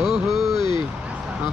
Oh, hoy. Ah,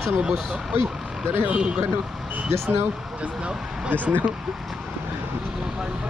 sa mo boss? Uy, dere ang gano. Just now. Just now? Just now.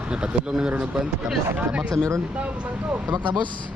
May patulong na meron nagkuhan. Tabak sa meron. Tabak ta boss.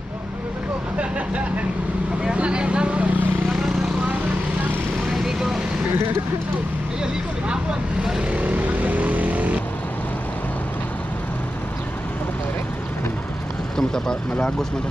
Ito mo pa Malagos mo to.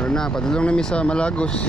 Pero na, patulong namin sa Malagos.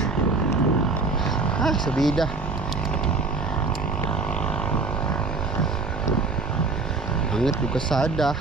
Ah, sa bida. Angit yung kasada.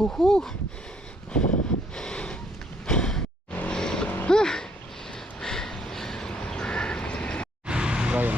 Huh. Ah. Raya.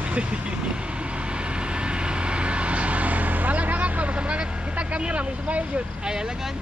Malang kakak pa, basta makakak kita kamera, may sumayo yun. Ay, alagan.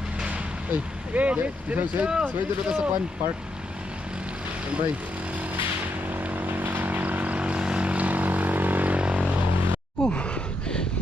Ay, Okay, sway dito sa Kwan Park. Sambay.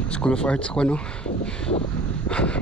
School of Arts ko, no?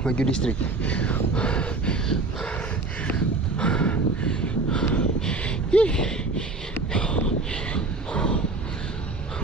Magyo District.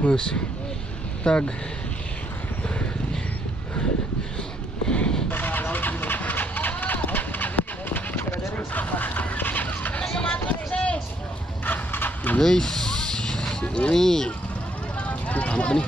Mas tag. Guys, ini tama ba ni?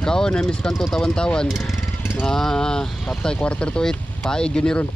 Ikaw na miss kanto tawan-tawan. Patay quarter to 8. Paig yun ni ron.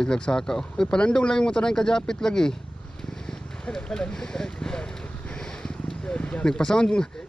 Nagsaka. Uy, palandong lang mo tanang kajapit lagi.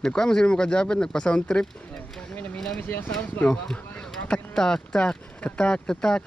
Nagkuha mo sila mo kajapit, nagpa-sound trip. Minami siya sounds ba? No. Tak tak tak tak tak tak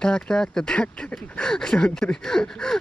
tak tak tak tak.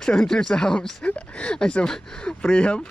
Sound trip sa house. Ay sa prehab.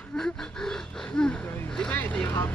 Di ba ito yung hub?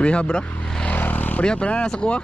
Prehab ra. Prehab na nasa kuha.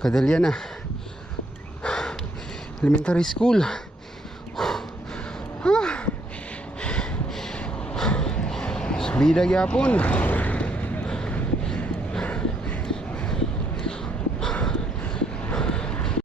Kadalya na. Elementary school. Subida gyapon.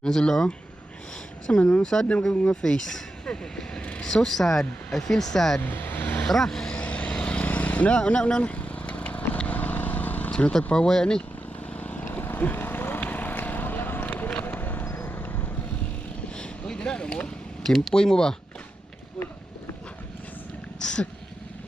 Ano sila oh? Sama no, sad na mga face. So sad. I feel sad. Tara. Una. Sino tagpaway ani? Uy, dila mo? Kimpoy mo ba?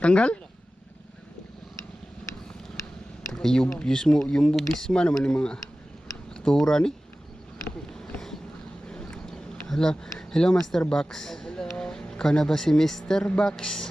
Tanggal? Yung bubisma naman yung mga aktura ni. Hello Master Box. Ikaw na ba si Mr. Box?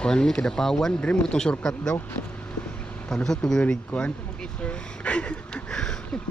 Kuhan mi kadapawan, dire mo itong shortcut daw. Palusot mo gano'n kuhan. Okay, sir.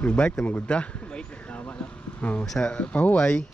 Bike na magunda. Bike, tama na. Oh, sa Pahuway,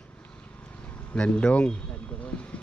Landong.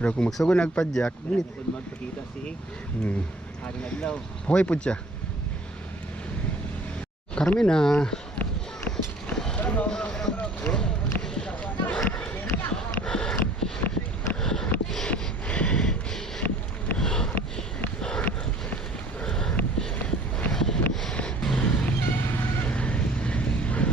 Pero kung magsugo nagpadyak, minit. Kung magpakita si Hari Naglaw. Pahuway po siya. Carmina.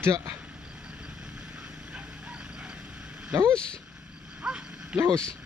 Ja. Lahos. Lahos.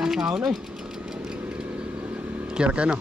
Asaw na eh. Kira ka no?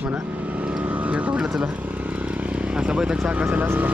Mana? Kira ka ulit sila. Sabay tagsaka sa last pa.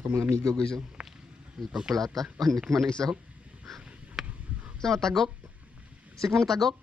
Ako mga amigo guys oh. Pangkulata. Panik man ang isa oh. Sa matagok. Sikmang tagok.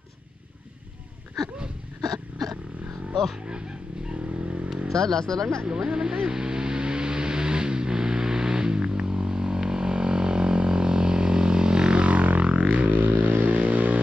Oh. Sa last na lang na. Gamay na lang kayo.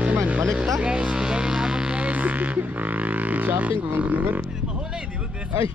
Saman, balik ta. Guys, bigay na ako guys. Shopping kung ang gunugan. Mahulay, di ba? Ay,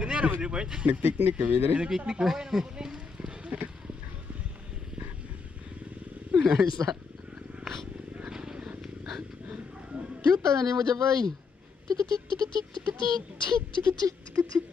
Ganyan mo, di ba? nagpiknik kami dali. Nagpiknik Kaway na mabuti. Isa. Cute na ni mo Japay. Chiki-chik, chiki-chik, chiki-chik, chiki-chik, chiki-chik.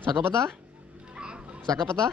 Saka pa ta? Saka pa ta?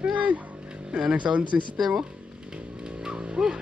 Ay, anong sound system mo?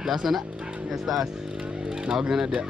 Lakas na na. Yes, taas. Nawag na na dia.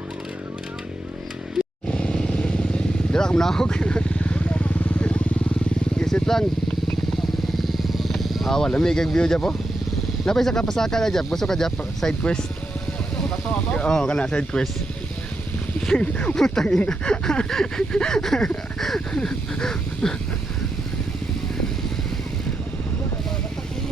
Dira kang nawag. Isit lang. Ah, wala. May view dyan po. Napay sa kapasaka na dyan. Gusto ka dyan? Side quest. Oo, kana side quest. Putang ina.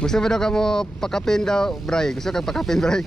Gusto mo daw ka mo pakapin daw, Bray? Gusto kang pakapin, Bray?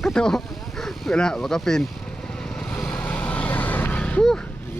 Kato. Wala, pakapin.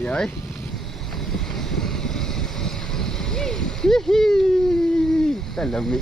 Yay. Hihi. Talami.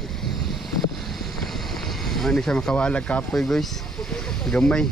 Ano siya makawalag kapoy, guys. Gamay.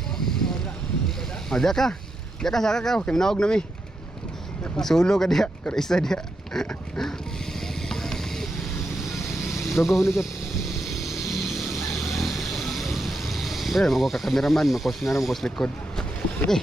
O, diya ka. Diya ka, saka ka. Kiminawag na mi. Sulo ka diya. Karo isa diya. Gogo na siya. Pero naman ko ka-cameraman. Makos na naman ko sa likod. Okay.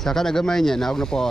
Saka na gamay niya. Nawag na po.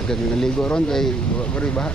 Agad yung naligo ron kay bari baha.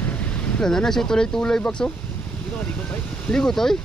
Wala na siya tulay-tulay bakso. Ligo toy.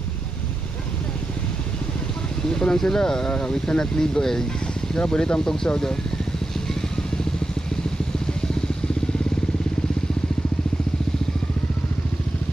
Hindi pa lang sila, we cannot ligo eh. Sila pwede tayong tugsaw daw.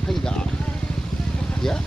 Ay da. Yeah.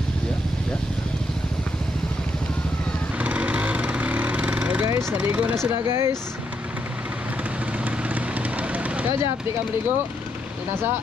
Oh guys, naligo na sila guys. Ikaw Jap, di ka maligo? Di nasa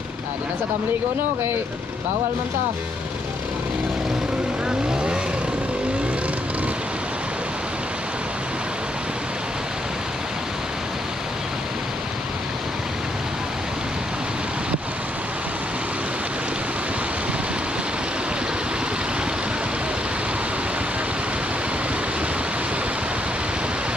ta maligo no, kay bawal man ta.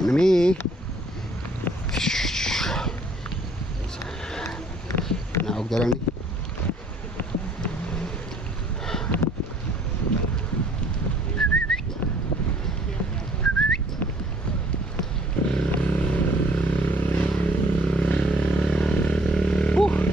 Nami. Naog na lang ni.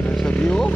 Nasa view.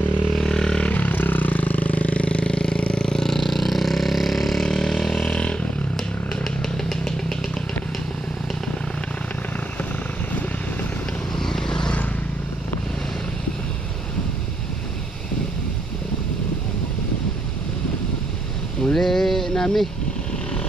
Muli nami.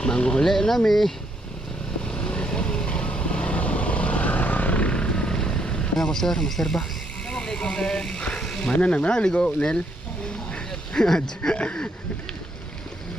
Manghuli nami. Ano ko sir, master ba? Mana nang naligo, Nel?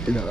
Ilo.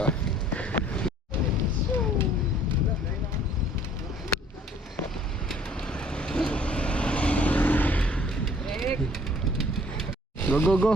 Go go go.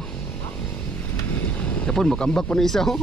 Tapon mo kambak pa ng isa ho.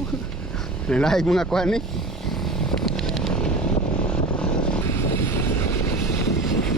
Nalahig mga kuhan ni.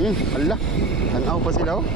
Hala. Tanaw pa sila oh.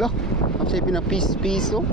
Lah, kapsay pinapis-piso.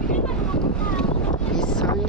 Peace sign.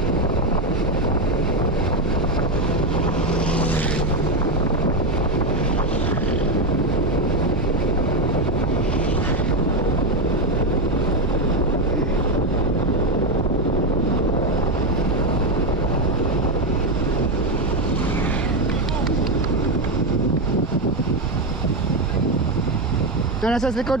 Nasa sa likod.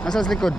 Nasa sa likod.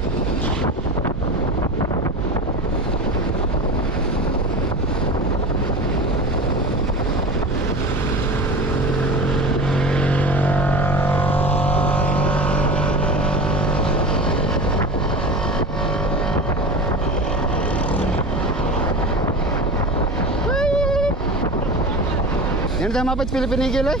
Yan tayo mapit Pilipinigil eh.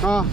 Oh.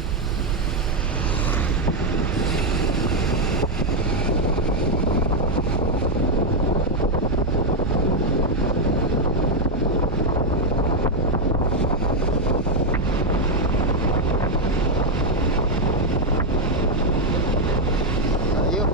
Tayo.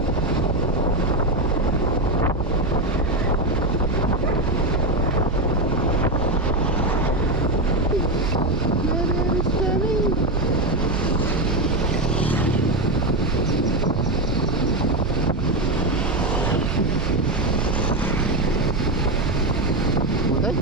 Mutay.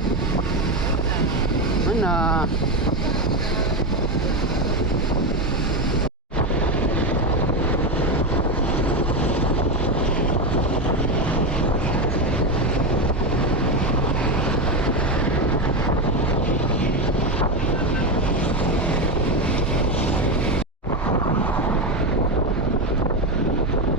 Mana?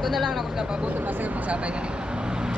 Ito na lang ako sa pabuton kasi magsabay gani.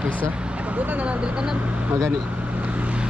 Isa? Ay pabuton na lang dito tanan. Magani.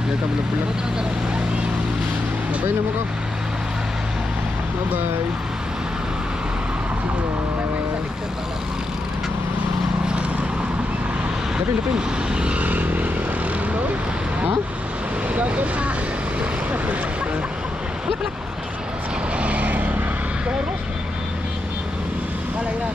Dito bulak-bulak. Pabuton na tanan. Bye na mo ko. Bye-bye. Bye-bye sa picture pala. Dapin, dapin. Hello? Ha? Gagol na. Pero? Wala yan.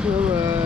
Bye-bye.